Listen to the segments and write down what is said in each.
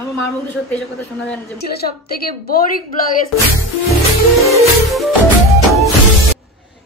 আমার মার মুখে সত্যি এসব কথা শোনা যায় না যে ছিল সব থেকে boring blog.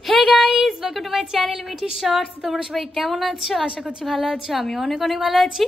Hey guys, welcome to my channel Mithi shorts. তোমরা সবাই কেমন আছো? আশা করছি ভালো আছো। আমি অনেক অনেক ভালো আছি।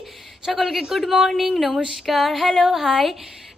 সকলকে গুড মর্নিং, নমস্কার, হ্যালো, হাই।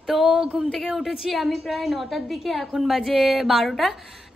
তো ঘুম থেকে উঠেছি আমি প্রায় 9টার দিকে, এখন বাজে 12টা।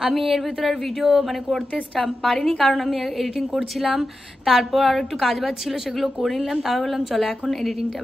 আমি এর ভিতরে আর ভিডিও করতে পারিনি, কারণ আমি এডিটিং করছিলাম, তারপর আর একটু কাজ বাজ ছিল, সেগুলো করে নিলাম। তারপর বললাম চলো এখন এডিটিংটা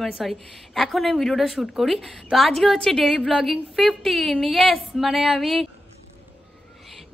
এখন আমি ভিডিওটা শ্যুট করি। তো আজকে হচ্ছে ডেইলি ব্লগিং 15। ইয়েস, আমি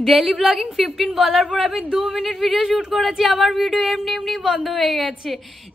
ডেইলি ব্লগিং 15 বলার পর আমি 2 মিনিট ভিডিও শ্যুট করেছি। আমার ভিডিও এমনি বন্ধ হয়ে গেছে,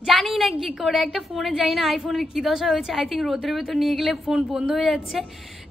জানি না কি করে। একটা ফোনে যাই না, আইফোনের কী দশা হয়েছে। আই থিঙ্ক রোদের ভেতর নিয়ে গেলে ফোন বন্ধ হয়ে যাচ্ছে।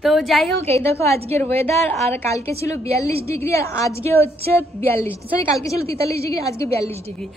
তো যাই হোক, এই দেখো আজকের ওয়েদার। আর কালকে ছিল 42 ডিগ্রি, আর আজকে হচ্ছে 42, সরি কালকে ছিল 43 ডিগ্রি, আজকে 42 ডিগ্রি।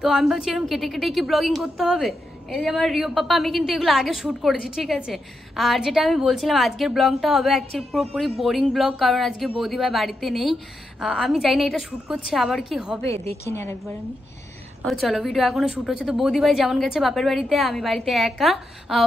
তো আমি ভাবছি এরকম কেটে কেটে কি ব্লগিং করতে হবে। এই যে আমার রিও পাপা, আমি কিন্তু এগুলো আগে শ্যুট করেছি, ঠিক আছে। আর যেটা আমি বলছিলাম, আজকের ব্লগটা হবে অ্যাকচুয়ালি পুরোপুরি বোরিং ব্লগ, কারণ আজকে বৌদিভাই বাড়িতে নেই। আমি জানি না এটা শ্যুট করছে আবার কি হবে, দেখিনি আর একবার আমি। ও চলো, ভিডিও এখনও শ্যুট হচ্ছে। তো বৌদিভাই যেমন গেছে বাপের বাড়িতে, আমি বাড়িতে একা।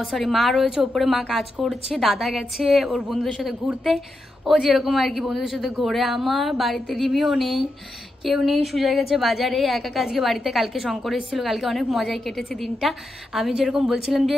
সরি, মা রয়েছে ওপরে, মা কাজ করছে, দাদা গেছে ওর বন্ধুদের সাথে ঘুরতে। ও যেরকম আর কি বন্ধুদের সাথে ঘোরে। আমার বাড়িতে রিমিও নেই, কেউ নেই, সুজয় গেছে বাজারে। একা আজকে বাড়িতে। কালকে শঙ্কর এসেছিলো, কালকে অনেক মজায় কেটেছে দিনটা। আমি যেরকম বলছিলাম যে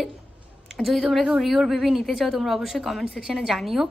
যদি তোমরা কেউ রিওর বেবি নিতে চাও, তোমরা অবশ্যই কমেন্ট সেকশানে জানিও।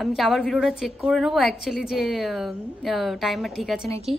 আমি কি আবার ভিডিওটা চেক করে নেবো অ্যাকচুয়ালি যে টাইমার ঠিক আছে নাকি।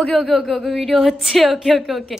ওকে ওকে ওকে ওকে, ভিডিও হচ্ছে। ওকে ওকে ওকে।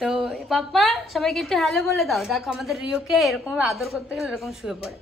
তো পাপা, সবাইকে একটু হ্যালো বলে দাও। দেখো আমাদের রিওকে এরকমভাবে আদর করতে গেলে এরকম শুয়ে পড়ে।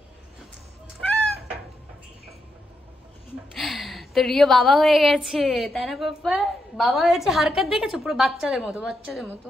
তো রিও বাবা হয়ে গেছে, তাই না পাপা? বাবা হয়েছে, হারকাত দেখেছো, পুরো বাচ্চাদের মতো, বাচ্চাদের মতো।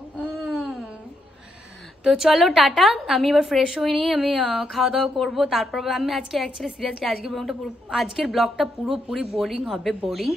তো চলো টাটা। আমি এবার ফ্রেশ হইনি, আমি খাওয়া দাওয়া করবো, তারপর আমি আজকে অ্যাকচুয়ালি সিরিয়াসলি আজকের ব্লগটা পুরোপুরি বোরিং হবে, বোরিং।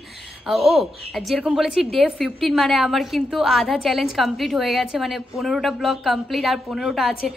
ও আর যেরকম বলেছি ডে 15, আমার কিন্তু আধা চ্যালেঞ্জ কমপ্লিট হয়ে গেছে। 15টা ব্লগ কমপ্লিট, আর 15টা আছে।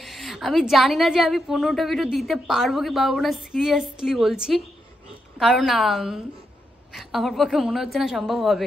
আমি জানি না যে আমি 15টা ভিডিও দিতে পারবো কি পারবো না, সিরিয়াসলি বলছি, কারণ আমার পক্ষে মনে হচ্ছে না সম্ভব হবে।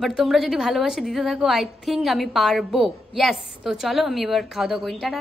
বাট তোমরা যদি ভালোবাসে দিতে থাকো, আই থিঙ্ক আমি পারবো। ইয়েস। তো চলো আমি এবার খাওয়া দাওয়া করি, টাটা।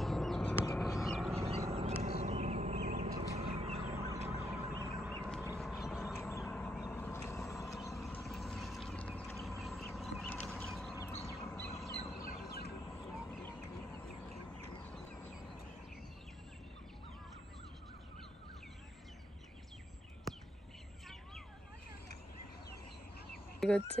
করছে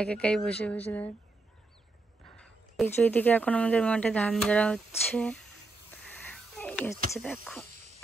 একাই বসে বসে। এই যে ওইদিকে এখন আমাদের মাঠে ধান ঝাড়া হচ্ছে, এই হচ্ছে দেখো।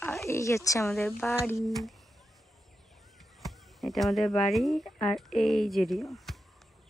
আর এই হচ্ছে আমাদের বাড়ি, এটা আমাদের বাড়ি। আর এই যে রিও,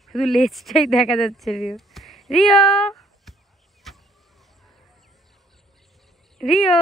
শুধু লেজটাই দেখা যাচ্ছে। রিও রিও রিও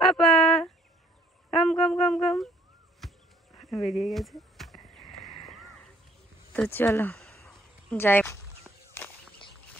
পাপা, কাম কাম কাম কাম, বেরিয়ে গেছে। তো চলো যাই।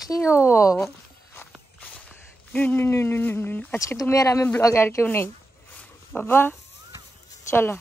কি হো আজকে তুমি আর আমি ব্লগে, আর কেউ নেই বাবা। চলো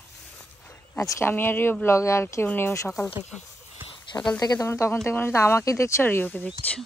আজকে আমি আর রিও ব্লগে, আর কেউ নেই। সকাল থেকে তোমরা তখন থেকে মনে হচ্ছে আমাকেই দেখছো আর রিওকে দেখছো।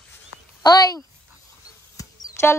ওই চল।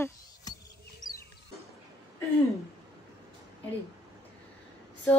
সো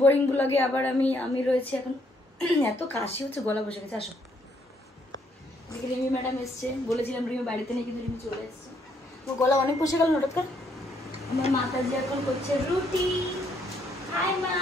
বোরিং ব্লগে আবার আমি রয়েছি এখন। এত কাশি হচ্ছে, গলা বসে গেছে। আসো, রিমি ম্যাডাম এসছে, বলেছিলাম রিমি বাড়িতে নেই, কিন্তু রিমি চলে এসছে। ও গলা অনেক বসে গেল হঠাৎ করে। আমার মাতাজি এখন করছে রুটি। হাই মা।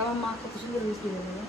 আমার মা কত সুন্দর রুটি বানাবে,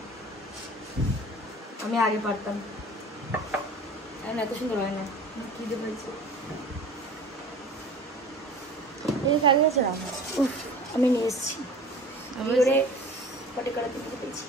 আমি আগে পারতাম, এখন এত সুন্দর হয় না। কি দেখেছি এই কাজ আছে না, আমি নিয়ে এসেছি। আমি ওরে পটে করাতে পেয়েছি।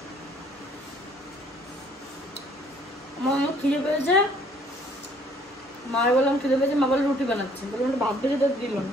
আমার অনেক খিদে পেয়েছে, মার বললাম খিদে পেয়েছে, মা বলে রুটি বানাচ্ছে, বললাম ভাত ভেজে তো দিল না।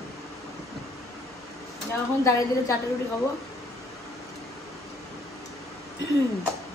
এখন দাঁড়িয়ে দিলে 4টা রুটি খাবো।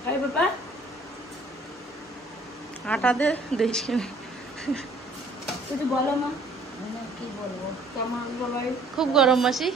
খাই বাবা, আটা দে, দেশ কিনে। কিছু বলো মা। কি বলবো, কেমন সবাই? খুব গরম মাসি,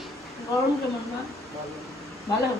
গরম কেমন না? ভালো।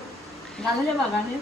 গানে যাবা গানে?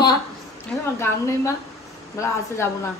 মা গান নেই মা, বলে আজকে যাবো না,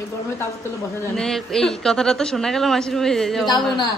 এই গরমে তাবুর তলে বসা যায় না। এই কথাটা তো শোনা গেল মাসির মুখে, যাবো না।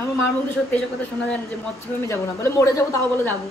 আমার মার মুখে সত্যি এসব কথা শোনা যায় না যে মৎস্যভূমি যাবো না, বলে মরে যাবো তাও বলে যাবো।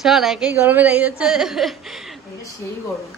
শোন একই গরমে লেগে যাচ্ছে। এটা সেই গরম।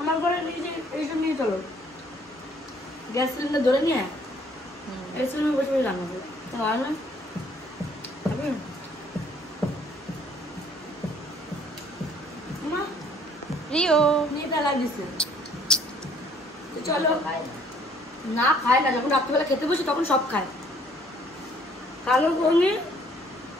আমার ঘরে নিজে এইসব নিয়ে চলো, গ্যাস সিলিন্ডার ধরে নিয়ে এই সিলিন্ডার বসে বসে রান্না করো, তো আর না প্রিয় নিয়ে লাগিয়েছে। চলো না খায় না, যখন রাত্রিবেলা খেতে বসে তখন সব খায়। কালো কমে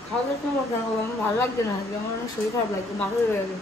খাওয়া দাওয়ার সময় আমার ভালো লাগছে না, আমার অনেক শরীর খারাপ লাগছে, মাথা ধরে গেছে।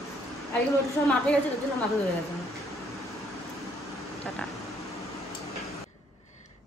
একদিন ওটার সময় মাঠে গেছে, তার জন্য মাথা ধরে গেছে। টাটা।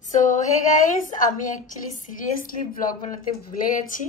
সো হে গাইজ, আমি অ্যাকচুয়ালি সিরিয়াসলি ব্লগ বানাতে ভুলে গেছি।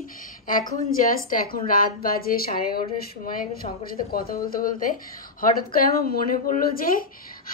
এখন রাত বাজে 11:30 সময়। এখন শঙ্করের সাথে কথা বলতে বলতে হঠাৎ করে আমার মনে পড়লো যে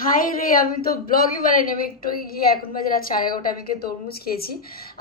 হাই রে, আমি তো ব্লগই বানাইনি। আমি একটু গিয়ে এখন বাজে রাত 11:30, আমি তরমুজ খেয়েছি।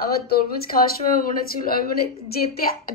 আমার তরমুজ খাওয়ার সময় মনে ছিল, আমি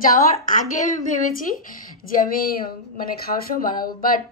যাওয়ার আগে আমি ভেবেছি যে আমি খাওয়ার সময় বানাবো, বাট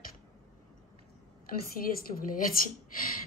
আমি সিরিয়াসলি ভুলে গেছি।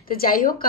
তো যাই হোক,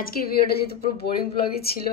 আজকের ভিডিওটা যেহেতু পুরো বোরিং ব্লগে ছিল,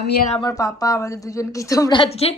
আমি আর আমার পাপা আমাদের দুজনকে তোমরা আজকে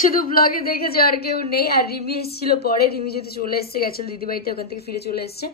শুধু ব্লগে দেখেছো, আর কেউ নেই। আর রিমি এসেছিলো পরে, রিমি যেহেতু চলে এসছে, গেছিলো দিদিবাড়িতে, ওখান থেকে ফিরে চলে এসছে।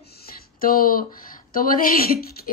তো তোমাদের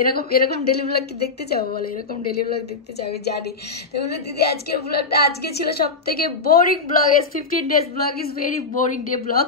এরকম ডেলি ব্লগ কি দেখতে চাও বলো? এরকম ডেলি ব্লগ দেখতে চাও, আমি জানি তোমাদের দিদি আজকের ব্লগটা আজকে ছিল সব থেকে boring blog. 15 days blog is very boring day blog.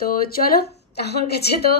তো চলো, আমার কাছে তো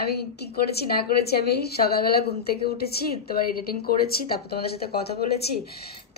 আমি কি করেছি না করেছি, আমি সকালবেলা ঘুম থেকে উঠেছি, তোমার এডিটিং করেছি, তারপর তোমাদের সাথে কথা বলেছি,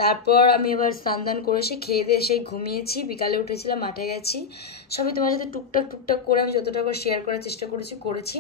তারপর আমি এবার স্নান করে এসে খেয়ে দিয়ে এসেই ঘুমিয়েছি। বিকালে উঠেছিলাম, মাঠে গেছি, সবই তোমার সাথে টুকটাক করে আমি যতটা করে শেয়ার করার চেষ্টা করেছি।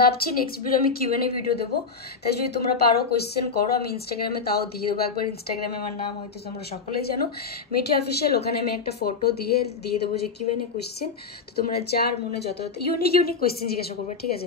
ভাবছি নেক্সট ভিডিও আমি Q&A ভিডিও দেবো, তাই যদি তোমরা পারো কোয়েশ্চেন করো, আমি ইনস্টাগ্রামে তাও দিয়ে দেবো একবার। ইনস্টাগ্রামে আমার নাম হয়তো তোমরা সকলেই জানো, মিঠি অফিসিয়াল। ওখানে আমি একটা ফটো দিয়ে দেবো যে Q&A কোয়েশ্চেন। তো তোমরা যার মনে যত ইউনিক কোয়েশ্চেন জিজ্ঞাসা করবে, ঠিক আছে?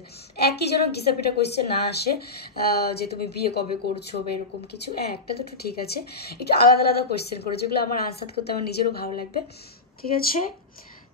একই যেন ঘিসাপিটা কোয়েশ্চেন না আসে যে তুমি বিয়ে কবে করছো বা এরকম কিছু। একটা তো ঠিক আছে, একটু আলাদা কোয়েশ্চেন করে, যেগুলো আমার আনসার করতে আমার নিজেরও ভালো লাগবে, ঠিক আছে?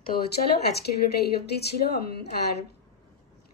তো চলো, আজকের ভিডিওটা এই অবধি ছিল। আর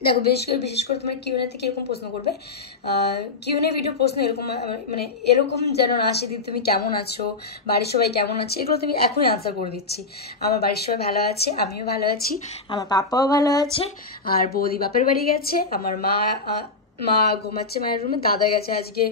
দেখো, বিশেষ করে তোমার Q&A থেকে এরকম প্রশ্ন করবে, Q&A ভিডিও প্রশ্ন এরকম এরকম যেন না আসে, দিদি তুমি কেমন আছো, বাড়ির সবাই কেমন আছে, এগুলো তুমি এখনই আনসার করে দিচ্ছি। আমার বাড়ির সবাই ভালো আছে, আমিও ভালো আছি, আমার পাপাও ভালো আছে, আর বৌদি বাপের বাড়ি গেছে, আমার মা ঘুমাচ্ছে মায়ের রুমে, দাদা গেছে আজকে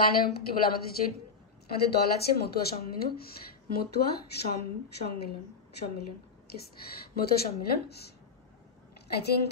গানে কি বলে আমাদের দল আছে, মতুয়া সম্মিলন। আই থিঙ্ক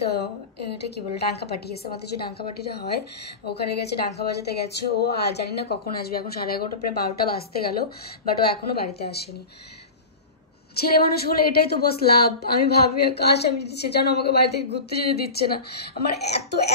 এটা কি বলে ডাঙ্কা পার্টি আছে, আমাদের যে ডাঙ্কা পার্টিটা হয় ওখানে গেছে, ডাঙ্কা বাজাতে গেছে ও। আর জানি না কখন আসবে, এখন 11:30 প্রায় 12টা বাজতে গেল, বাট ও এখনও বাড়িতে আসেনি। ছেলে মানুষ হলে এটাই তো বস লাভ। আমি ভাবি কাশ আমি যদি সে জানো আমাকে বাড়ি থেকে ঘুরতে যেতে দিচ্ছে না, আমার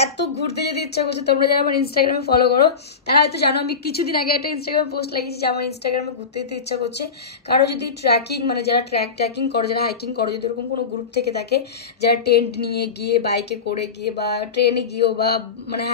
এত ঘুরতে যেতে ইচ্ছা করছে। তোমরা যারা আমার ইনস্টাগ্রামে ফলো করো তারা হয়তো জানো, আমি কিছুদিন আগে একটা ইনস্টাগ্রামে পোস্ট লাগিয়েছি যে আমার ইনস্টাগ্রামে ঘুরতে যেতে ইচ্ছা করছে। কারো যদি ট্র্যাকিং যারা ট্র্যাকিং করো, যারা হাইকিং করো, যদি এরকম কোনো গ্রুপ থেকে থাকে যারা টেন্ট নিয়ে গিয়ে, বাইকে করে গিয়ে বা ট্রেনে গিয়েও বা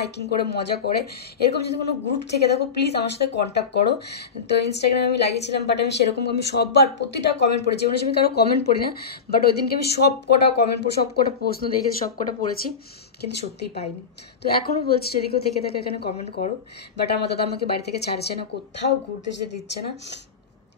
হাইকিং করে মজা করে, এরকম যদি কোনো গ্রুপ থেকে থাকো প্লিজ আমার সাথে কন্ট্যাক্ট করো। তো ইনস্টাগ্রামে আমি লাগিয়েছিলাম, বাট আমি সেরকম সববার প্রতিটা কমেন্ট পড়েছি, আমি কারো কমেন্ট পড়ি না, বাট ওই দিনকে আমি সব কটা প্রশ্ন দেখেছি, সব কটা পড়েছি, কিন্তু সত্যিই পাইনি। তো এখনও বলছি যদি কেউ থেকে থাকে এখানে কমেন্ট করো। বাট আমার দাদা আমাকে বাড়ি থেকে ছাড়ছে না, কোথাও ঘুরতে যেতে দিচ্ছে না,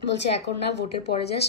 বলছে এখন না, ভোটের পরে যাস।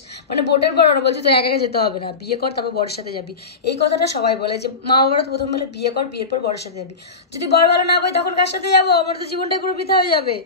ভোটের পর না, বলছে তো একা যেতে হবে না, বিয়ে কর তারপর বরের সাথে যাবি। এই কথাটা সবাই বলে যে মা বাবারা তো প্রথম বলে বিয়ে কর, বিয়ের পর বরের সাথে যাবি। যদি বর ভালো না হয় তখন কার সাথে যাবো? আমার তো জীবনটাই পুরো বৃথা হয়ে যাবে।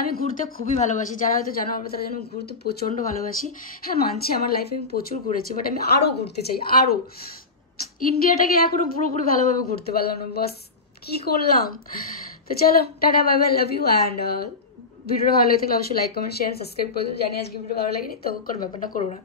আমি ঘুরতে খুবই ভালোবাসি, যারা হয়তো জানো আমরা, তারা যেন ঘুরতে প্রচণ্ড ভালোবাসি। হ্যাঁ মানছি, আমার লাইফে আমি প্রচুর ঘুরেছি, বাট আমি আরও ঘুরতে চাই, আরও। ইন্ডিয়াটাকে এখনও পুরোপুরি ভালোভাবে ঘুরতে পারলাম না, বাস কী করলাম। তো চলো, tata, bye bye, love you. And ভিডিওটা ভালো লাগে থাকলে অবশ্যই লাইক, কমেন্ট, শেয়ার, সাবস্ক্রাইব করে দেবো। জানি আজকে ভিডিও ভালো লাগেনি, তো কোনো ব্যাপারটা করো না।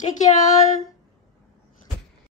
Take care.